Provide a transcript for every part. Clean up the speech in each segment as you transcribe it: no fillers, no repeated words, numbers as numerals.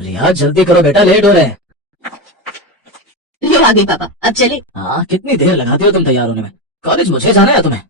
रिया जल्दी करो बेटा, लेट हो रहे हैं। यो आ गई पापा, अब चले। हाँ, कितनी देर लगाती हो तुम तैयार होने में? कॉलेज मुझे जाना है तुम्हें?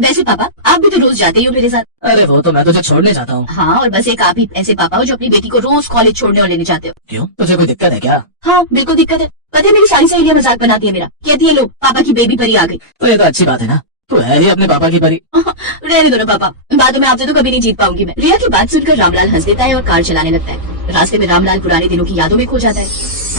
वैसे पापा आप भी तो रोज जाते ही हो मेरे साथ। अरे वो तो मैं तुझे छोड़ने जाता हूँ। हाँ, और बस एक आप ही ऐसे पापा हो जो अपनी बेटी को रोज कॉलेज छोड़ने और लेने जाते हो। क्यों, तुझे कोई दिक्कत है क्या? हाँ बिल्कुल दिक्कत है। पता है मेरी सारी सहेलियां मजाक बनाती है मेरा, कहती है लो पापा की बेबी परी आ गई। तो ये तो अच्छी बात है ना, तू है ही अपने पापा की परी। रहने दो ना पापा, बातों में आपसे तो कभी नहीं जीत पाऊंगी मैं। रिया की बात सुनकर रामलाल हंस देता है और कार चलाने लगता है। रास्ते में रामलाल पुराने दिनों की यादों में खो जाता है।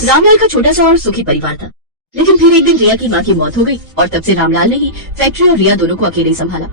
रामलाल का छोटा सा और सुखी परिवार था, लेकिन फिर एक दिन रिया की माँ की मौत हो गई और तब से रामलाल ने ही फैक्ट्री और रिया दोनों को अकेले ही संभाला।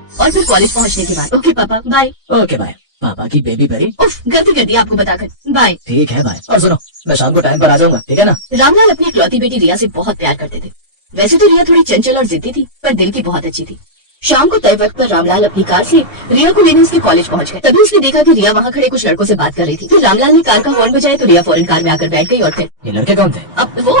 और फिर कॉलेज पहुंचने के बाद ओके पापा बाय। ओके बाय, पापा की बेबी परी। उफ, गलती कर दी आपको बताकर, बाय। ठीक है बाय। और सुनो, मैं शाम को टाइम पर आ जाऊंगा, ठीक है ना? रामलाल अपनी इकलौती बेटी रिया से बहुत प्यार करते थे। वैसे तो रिया थोड़ी चंचल और जिद्दी थी, पर दिल की बहुत अच्छी थी। शाम को तय वक्त पर रामलाल अपनी कार से रिया को लेने उसके कॉलेज पहुंच गए। तभी उसने देखा कि रिया वहाँ खड़े कुछ लड़कों से बात कर रही थी। फिर रामलाल ने कार का हॉर्न बजाया तो रिया फौरन कार में आकर बैठ गई और फिर ये लड़के कौन थे? अब वो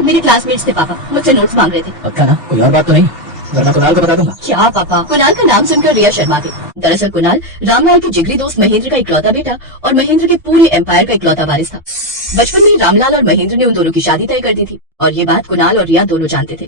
मेरे क्लासमेट्स थे पापा, मुझसे नोट्स मांग रहे थे। पक्का ना, कोई और बात तो नहीं? वरना कुणाल को बता दूंगा। क्या पापा? कुणाल का नाम सुनकर रिया शर्मा गई। दरअसल कुणाल रामलाल के जिगरी दोस्त महेंद्र का इकलौता बेटा और महेंद्र के पूरे एम्पायर का इकलौता वारिस था। बचपन में रामलाल और महेंद्र ने उन दोनों की शादी तय कर दी थी और ये बात कुणाल और रिया दोनों जानते थे।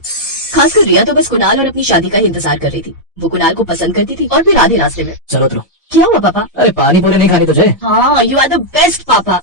खासकर रिया तो बस कुणाल और अपनी शादी का ही इंतजार कर रही थी। वो कुणाल को पसंद करती थी और फिर आधे रास्ते में। चलो तो। क्या हुआ पापा? अरे पानी पूरी नहीं खानी तुझे? हाँ, यू आर द बेस्ट पापा।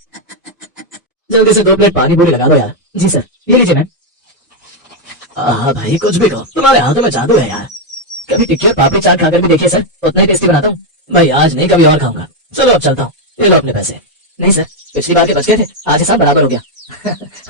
जल्दी से 2 प्लेट पानी पूरी लगा दो यार। जी सर, ये लीजिए मैम। हाँ भाई, कुछ भी कहो, तुम्हारे हाथों में जादू है यार। कभी टिक्की और पापड़ी चाट खाकर भी देखिए सर, उतना ही टेस्टी बनाता हूँ। भाई आज नहीं, कभी और खाऊंगा। चलो अब चलता हूँ, ये लो अपने पैसे। नहीं सर, पिछली बार के बच गए थे, आज हिसाब बराबर हो गया।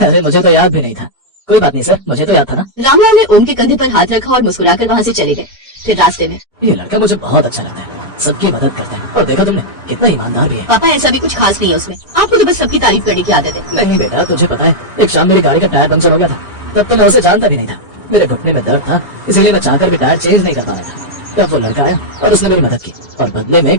अरे मुझे तो याद भी नहीं था। कोई बात नहीं सर, मुझे तो याद था ना। रामलाल ने ओम के कंधे पर हाथ रखा और मुस्कुराकर वहाँ से चले गए। फिर रास्ते में ये लड़का मुझे बहुत अच्छा लगता है, सबकी मदद करता है और देखो तुमने कितना ईमानदार भी है। पापा ऐसा भी कुछ खास नहीं है उसमें, आपको तो बस सबकी तारीफ करने की आदत है। नहीं बेटा, तुझे पता है एक शाम मेरी गाड़ी का टायर पंक्चर हो गया था। तब तो मैं उसे जानता भी नहीं था। मेरे घुटने में दर्द था, इसीलिए मैं चाहकर भी टायर चेंज नहीं कर पा रहा था। तब वो लड़का आया और उसने मेरी मदद की और बदले में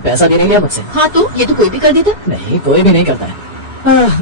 पैसा भी नहीं लिया मुझसे। हाँ तो ये तो कोई भी कर देता। नहीं, कोई भी नहीं करता है।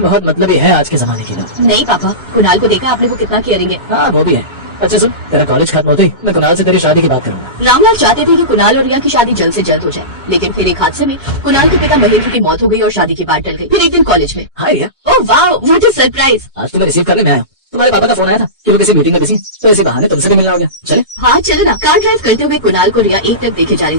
बहुत मतलबी है आज के जमाने के लोग। नहीं पापा, कुणाल को देखा आपने, वो कितना केयरिंग है। हाँ वो भी है। अच्छा सुन, तेरा कॉलेज खत्म होते ही मैं कुणाल से तेरी शादी की बात करूंगा। रामलाल चाहते थे कि कुणाल और रिया की शादी जल्द से जल्द हो जाए, लेकिन फिर एक हादसे में कुणाल के पिता महेंद्र की मौत हो गई और शादी की बात टल गई। फिर एक दिन कॉलेज में। हाय रिया। ओह वाह, व्हाट अ सरप्राइज। आज तुम्हें रिसीव करने में आया हूँ। तुम्हारे पापा का फोन आया था कि वो किसी मीटिंग में बिजी, तो ऐसे बहाने तुमसे भी मिलना हो गया। चले? हाँ चलो ना। कार ड्राइव करते हुए कुणाल को रिया एक तक देखे जा रही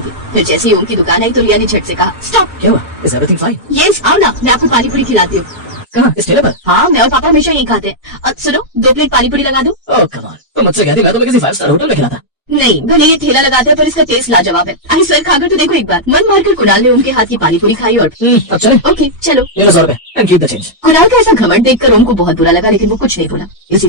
थी। फिर जैसे ही ओम की दुकान आई तो रिया ने झट से कहा स्टॉप। क्या हुआ? Is everything fine? यस, आओ ना, मैं आपको पानी पूरी खिलाती हूँ। कहाँ? इस ठेले पर? हाँ, मैं और पापा हमेशा यही खाते हैं। अब सुनो, 2 प्लेट पानी पूरी लगा दो। ओह कम ऑन, तुम मुझसे कहती मैं तुम्हें किसी 5 स्टार होटल में खिलाता। नहीं, भले ये ठेला लगाता है पर इसका टेस्ट लाजवाब है। आई सर, खाकर तो देखो एक बार। मन मारकर कुणाल ने ओम के हाथ की पानी पूरी खाई और अब चले? ओके चलो। ये लो 100 रुपए and keep the change. Kunal का ऐसा घमंड देखकर ओम को बहुत बुरा लगा, लेकिन वो कुछ नहीं बोला। इसी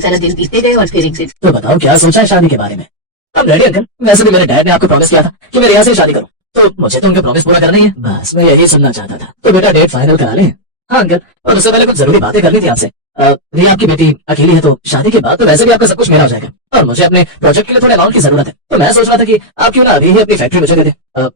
तरह दिन बीतते गए और फिर एक दिन। तो बताओ क्या सोचा है शादी के बारे में? अब रेडी अंकल, वैसे भी मेरे डैड ने आपको प्रॉमिस किया था कि मैं रिया से शादी करूं, तो मुझे तो उनके प्रॉमिस पूरा करना ही है। बस मैं यही सुनना चाहता था। तो बेटा डेट फाइनल करा लें। हाँ अंकल, और उससे पहले कुछ जरूरी बातें करनी थी आपसे। रिया आपकी बेटी अकेली है, तो शादी के बाद तो वैसे भी आपका सब कुछ मेरा हो जाएगा और मुझे अपने प्रोजेक्ट के लिए थोड़े अमाउंट की जरूरत है। तो मैं सोच रहा था कि आप क्यों ना अभी ही अपनी फैक्ट्री मुझे दे दे।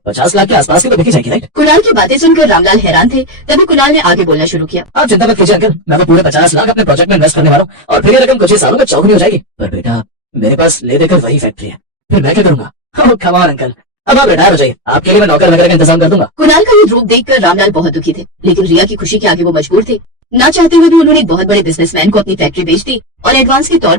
50 लाख के आसपास की तो बिकी जाएगी, राइट? कुणाल की बातें सुनकर रामलाल हैरान थे। तभी कुणाल ने आगे बोलना शुरू किया। आप चिंता मत कीजिए अंकल, मैं वो पूरे 50 लाख अपने प्रोजेक्ट में इन्वेस्ट करने वाला हूँ और फिर ये रकम कुछ ही सालों में चौगुनी हो जाएगी। पर बेटा मेरे पास ले देकर वही फैक्ट्री है, फिर मैं क्या करूंगा? कम ऑन अंकल, अब आप रिटायर हो जाइए, आपके लिए मैं नौकर वगैरह का इंतजाम कर दूंगा। कुणाल का ये रूप देखकर रामलाल बहुत दुखी थे, लेकिन रिया की खुशी के आगे वो मजबूर थे। ना चाहते हुए भी उन्होंने एक बहुत बड़े बिजनेसमैन को अपनी फैक्ट्री बेच दी और एडवांस के तौर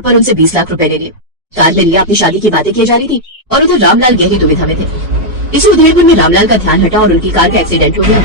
पर उनसे 20 लाख रुपए ले लिए। कार में रिया अपनी शादी की बातें किए जा रही थी और उधर रामलाल गहरी दुविधा में थे। इसी उधेड़पुर में रामलाल का ध्यान हटा और उनकी कार का एक्सीडेंट हो गया।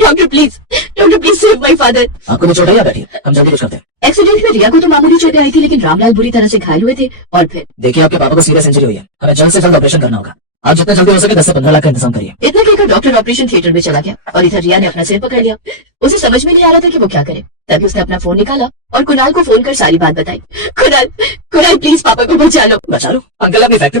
Doctor please save my father. आपको भी चोट आई? बैठिए, हम जल्दी कुछ करते हैं। एक्सीडेंट में रिया को तो मामूली चोटें आई थी, लेकिन रामलाल बुरी तरह से घायल हुए थे। और फिर देखिए आपके पापा को सीरियस इंजरी हुई है, हमें जल्द से जल्द ऑपरेशन करना होगा। आप जितना जल्दी हो सके 10 से 15 लाख का इंतजाम करिए। इतना कहकर डॉक्टर ऑपरेशन थिएटर में चला गया और इधर रिया ने अपना सिर पकड़ लिया। उसे समझ में नहीं आ रहा था कि वो क्या करे। तभी उसने अपना फोन निकाला और कुणाल को फोन कर सारी बात बताई। कुणाल प्लीज पापा को बचा लो। बचा लो? अंकल अपनी फैक्ट्री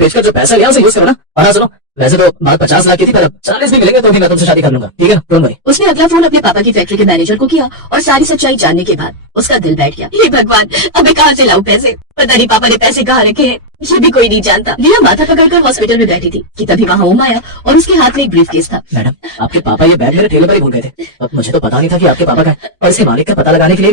बेचकर जो पैसा लिया उसे यूज करो ना। और हाँ सुनो, वैसे तो बात 50 लाख की थी, पर 40 भी मिलेंगे तो भी मैं तुमसे शादी कर लूंगा, ठीक है? Don't worry. उसने अगला फोन अपने पापा की फैक्ट्री के मैनेजर को किया और सारी सच्चाई जानने के बाद उसका दिल बैठ गया। हे भगवान, अब मैं कहाँ से लाऊं पैसे? पता नहीं पापा ने पैसे कहाँ रखे हैं। ये भी कोई नहीं जानता। रिया माथा पकड़कर हॉस्पिटल में बैठी थी कि तभी वहाँ ओम आया और उसके हाथ में एक ब्रीफकेस था। मैडम, आपके पापा ये बैग मेरे ठेले पर ही भूल गए थे। अब मुझे तो पता नहीं था कि आपके पापा का है, और इसके मालिक का पता लगाने के लिए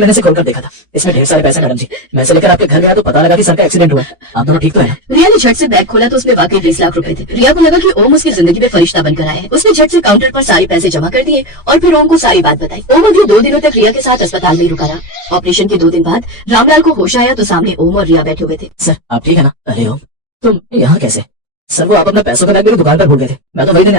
मैंने इसे खोलकर देखा था। इसमें ढेर सारे पैसे मैडम जी। मैं इसे लेकर आपके घर गया तो पता लगा कि सर का एक्सीडेंट हुआ है। आप दोनों ठीक तो है ना? रिया ने झट से बैग खोला तो उसमें वाकई 20 लाख रुपए थे। रिया को लगा कि ओम उसकी जिंदगी में फरिश्ता बनकर आया है। उसने झट से काउंटर पर सारे पैसे जमा कर दिए और फिर ओम को सारी बात बताई। ओम अभी 2 दिनों तक रिया के साथ अस्पताल में ही रुका रहा। ऑपरेशन के 2 दिन बाद रामलाल को होश आया तो सामने ओम और रिया बैठे हुए थे। सर आप ठीक है ना? अरे ओम, तुम यहाँ कैसे? सर वो आप अपना पैसों का बैग मेरी दुकान पर भूल गए थे, मैं तो वही देने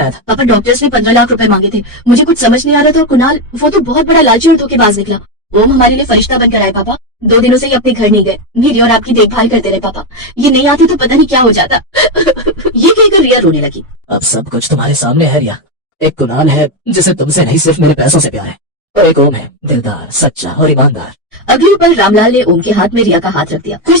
आया था। पापा, डॉक्टर्स ने 15 लाख रुपए मांगे थे। मुझे कुछ समझ नहीं आ रहा था और कुणाल वो तो बहुत बड़ा लालची और धोखेबाज निकला। ओम हमारे लिए फरिश्ता बनकर आए पापा। 2 दिनों से ये अपने घर नहीं गए। मेरी और आपकी देखभाल करते रहे पापा। ये नहीं आती तो पता नहीं क्या हो जाता। ये कहकर रिया रोने लगी। अब सब कुछ तुम्हारे सामने है रिया। एक कुणाल है जिसे तुमसे नहीं सिर्फ मेरे पैसों से प्यार है, और एक ओम है दिलदार, सच्चा और ईमानदार। अगली पल रामलाल ने ओम के हाथ में रिया का हाथ रख दिया। कुछ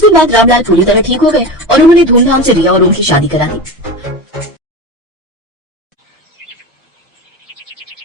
दिन बाद रामलाल पूरी तरह ठीक हो गए और उन्होंने धूमधाम से रिया और ओम की शादी करा दी।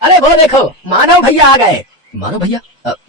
अरे वो देखो, मानव भैया आ गए। मानव भैया?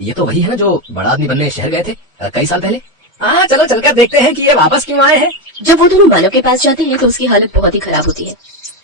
ये तो वही है ना जो बड़ा आदमी बनने शहर गए थे कई साल पहले। हाँ चलो चलकर देखते हैं कि ये वापस क्यों आए हैं। जब वो दोनों मानव के पास जाते हैं तो उसकी हालत बहुत ही खराब होती है।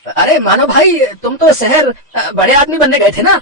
अरे मानव भाई, तुम तो शहर बड़े आदमी बनने गए थे ना,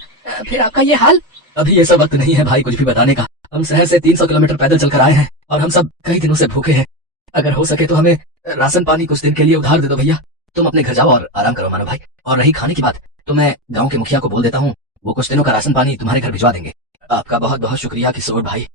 फिर आपका ये हाल? अभी ये सब वक्त नहीं है भाई कुछ भी बताने का। हम शहर से 300 किलोमीटर पैदल चलकर आए हैं और हम सब कई दिनों से भूखे हैं। अगर हो सके तो हमें राशन पानी कुछ दिन के लिए उधार दे दो भैया। तुम अपने घर जाओ और आराम करो मानव भाई। और रही खाने की बात, तो मैं गाँव के मुखिया को बोल देता हूँ, वो कुछ दिनों का राशन पानी तुम्हारे घर भिजवा देंगे। आपका बहुत बहुत शुक्रिया किशोर भाई।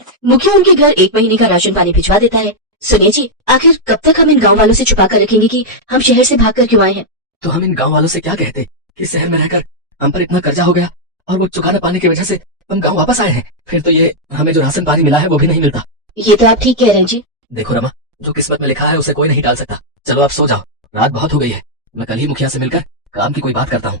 मुखिया उनके घर 1 महीने का राशन पानी भिजवा देता है। सुनिए जी, आखिर कब तक हम इन गांव वालों से छुपा कर रखेंगे कि हम शहर से भागकर क्यों आए हैं? तो हम इन गांव वालों से क्या कहते कि शहर में रहकर हम पर इतना कर्जा हो गया और वो चुका न पाने की वजह से हम गांव वापस आए हैं। फिर तो ये हमें जो राशन पानी मिला है वो भी नहीं मिलता। ये तो आप ठीक कह रहे हैं जी। देखो रमा, जो किस्मत में लिखा है उसे कोई नहीं टाल सकता। चलो आप सो जाओ, रात बहुत हो गई है। मैं कल ही मुखिया से मिलकर काम की कोई बात करता हूँ।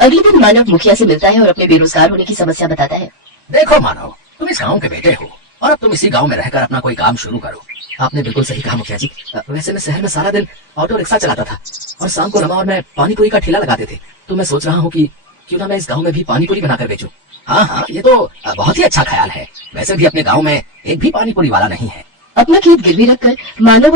अगले दिन मानव मुखिया से मिलता है और अपने बेरोजगार होने की समस्या बताता है। देखो मानव, तुम इस गांव के बेटे हो और अब तुम इसी गांव में रहकर अपना कोई काम शुरू करो। आपने बिल्कुल सही कहा मुखिया जी। वैसे मैं शहर में सारा दिन ऑटो रिक्शा चलाता था और शाम को रमा और मैं पानी पूरी का ठेला लगाते थे। तो मैं सोच रहा हूँ कि क्यों ना मैं इस गांव में भी पानी पूरी बनाकर बेचूं। हाँ हाँ, ये तो बहुत ही अच्छा ख्याल है। वैसे भी अपने गांव में एक भी पानी पूरी वाला नहीं है। अपना खेत गिरवी रखकर मानव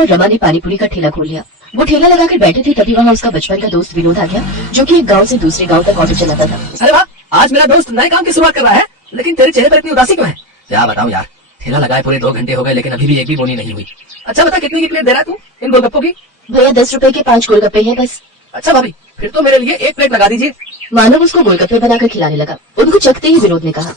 और रमा ने पानीपुरी का ठेला खोल लिया। वो ठेला लगाकर बैठे थे तभी वहाँ उसका बचपन का दोस्त विनोद आ गया, जो कि एक गांव से दूसरे गांव तक ऑटो चलाता था। अरे वाह, आज मेरा दोस्त नए काम की शुरुआत कर रहा है, लेकिन तेरे चेहरे पर इतनी उदासी क्यों है? क्या बताऊं यार, ठेला लगाए पूरे 2 घंटे हो गए लेकिन अभी भी एक भी बोनी नहीं हुई। अच्छा बता, कितने की प्लेट दे रहा है तू इन गोलगप्पों की? भैया 10 रुपए के 5 गोलगप्पे हैं बस। अच्छा भाभी, फिर तो मेरे लिए 1 प्लेट लगा दीजिए। मानव उसको गोलगप्पे बनाकर खिलाने लगा। उनको चखते ही विनोद ने कहा,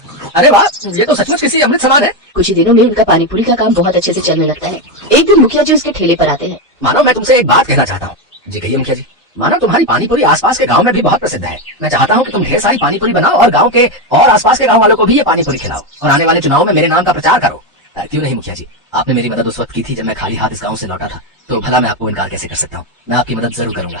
अरे वाह, ये तो सचमुच किसी अमृत समान है। कुछ ही दिनों में उनका पानीपुरी का काम बहुत अच्छे से चलने लगता है। एक दिन मुखिया जी उसके ठेले पर आते हैं। मानो मैं तुमसे एक बात कहना चाहता हूँ। जी कहिए मुखिया जी। मानो तुम्हारी पानीपुरी आसपास के गांव में भी बहुत प्रसिद्ध है। मैं चाहता हूँ कि तुम ढेर सारी पानीपुरी बनाओ और गांव के और आसपास के गांव वालों को भी ये पानीपुरी खिलाओ और आने वाले चुनाव में मेरे नाम का प्रचार करो। क्यों नहीं मुखिया जी, आपने मेरी मदद उस वक्त की थी जब मैं खाली हाथ इस गांव से लौटा था, तो भला मैं आपको इनकार कैसे कर सकता हूँ। मैं आपकी मदद जरूर करूंगा।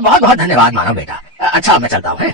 बहुत बहुत धन्यवाद मानव बेटा। अच्छा मैं चलता हूँ।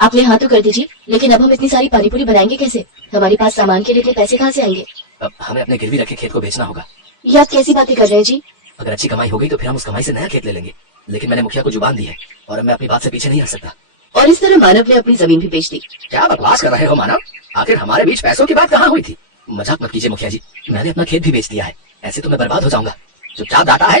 आपने हाँ तो कर दीजिए, लेकिन अब हम इतनी सारी पानीपुरी बनाएंगे कैसे? हमारे पास सामान के लिए इतने पैसे कहाँ से आएंगे? अब हमें अपने गिरवी रखे खेत को बेचना होगा। ये आप कैसी बातें कर रहे हैं जी? अगर अच्छी कमाई हो गई तो फिर हम उस कमाई से नया खेत ले लेंगे, लेकिन मैंने मुखिया को जुबान दी है और अब मैं अपनी बात से पीछे नहीं हट सकता। और इस तरह मानव ने अपनी जमीन भी बेच दी। क्या बकवास कर रहे हो मानव? आखिर हमारे बीच पैसों की बात कहाँ हुई थी? मजाक मत कीजिए मुखिया जी, मैंने अपना खेत भी बेच दिया है। ऐसे तो मैं बर्बाद हो जाऊंगा। चुपचाप डाटा है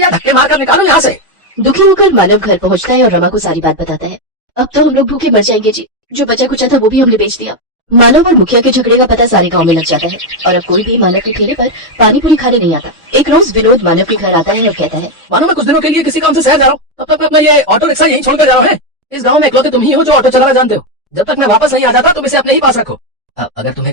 या धक्के मारकर निकालो यहाँ से। दुखी होकर मानव घर पहुँचता है और रमा को सारी बात बताता है। अब तो हम लोग भूखे मर जाएंगे जी, जो बचा कुचा था वो भी हमने बेच दिया। मानव और मुखिया के झगड़े का पता सारे गांव में लग जाता है और अब कोई भी मानव के ठेले पर पानी पूरी खाने नहीं आता। एक रोज विनोद मानव के घर आता है और कहता है, मानो मैं कुछ दिनों के लिए किसी काम से शहर जा रहा हूँ, तब तक मैं अपना ये ऑटो रिक्शा यहीं छोड़कर जा रहा हूँ। इस गांव में इकलौते तुम ही हो जो ऑटो चलाना जानते हो। जब तक मैं वापस नहीं आ जाता तुम इसे अपने ही पास रखो। अगर तुम्हें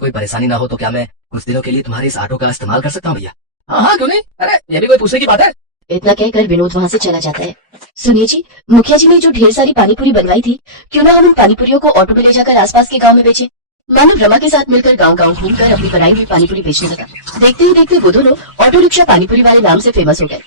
कोई परेशानी ना हो तो क्या मैं कुछ दिनों के लिए तुम्हारे इस ऑटो का इस्तेमाल कर सकता हूँ भैया? हाँ हाँ क्यों नहीं, अरे ये भी कोई पूछने की बात है। इतना कहकर विनोद वहाँ से चला जाता है। सुनिए जी, मुखिया जी ने जो ढेर सारी पानीपुरी बनवाई थी, क्यों ना हम उन पानीपुरियों को ऑटो में ले जाकर आसपास के गांव में बेचें। मानव रमा के साथ मिलकर गांव-गांव घूमकर अपनी बनाई हुई पानीपुरी बेचने लगा। देखते ही देखते वो दोनों ऑटो रिक्शा पानीपुरी वाले नाम से फेमस हो गए।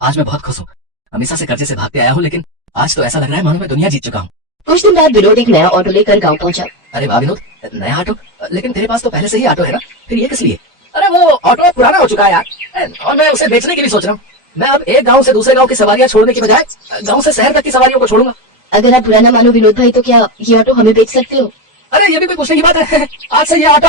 आज मैं बहुत खुश हूँ। हमेशा से कर्जे से भागते आया हूँ, लेकिन आज तो ऐसा लग रहा है मानो मैं दुनिया जीत चुका हूँ। कुछ दिन बाद विनोद एक नया ऑटो लेकर गाँव पहुँचा। अरे वाह विनोद, नया ऑटो? लेकिन तेरे पास तो पहले से ही ऑटो है ना, फिर ये किस लिए? अरे वो ऑटो पुराना हो चुका है यार, और मैं उसे बेचने के लिए सोच रहा हूँ। मैं अब एक गांव से दूसरे गांव की सवारियां छोड़ने की बजाय गांव से शहर तक की सवारियों को छोड़ूंगा। अगर आप पुराना मानो विनोद भाई, तो क्या ये ऑटो हमें बेच सकते हो? अरे ये भी कोई पूछने की बात है? आज से ये ऑटो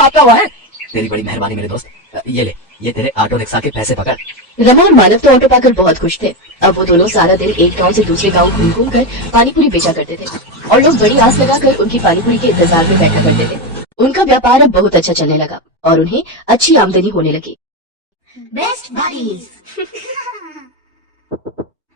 आपका हुआ है। तेरी बड़ी मेहरबानी मेरे दोस्त। ये ले, ये तेरे ऑटो रिक्शा के पैसे पकड़। रमा और मानव तो ऑटो पाकर बहुत खुश थे। अब वो दोनों सारा दिन एक गांव से दूसरे गांव घूम घूम कर पानी पूरी बेचा करते थे और लोग बड़ी आस लगाकर उनकी पानी पूरी के इंतजार में बैठा करते थे। उनका व्यापार अब बहुत अच्छा चलने लगा और उन्हें अच्छी आमदनी होने लगी। Best buddies.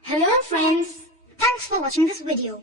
Hello friends. Thanks for watching this video.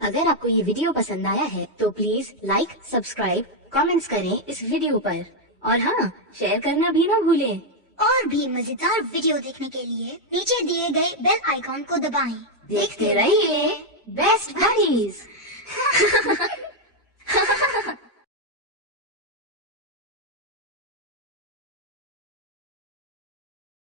अगर आपको ये वीडियो पसंद आया है तो प्लीज लाइक, सब्सक्राइब, कमेंट्स करें इस वीडियो पर और हाँ, शेयर करना भी ना भूलें। और भी मजेदार वीडियो देखने के लिए नीचे दिए गए बेल आइकॉन को दबाएं। देखते रहिए बेस्ट बडीज।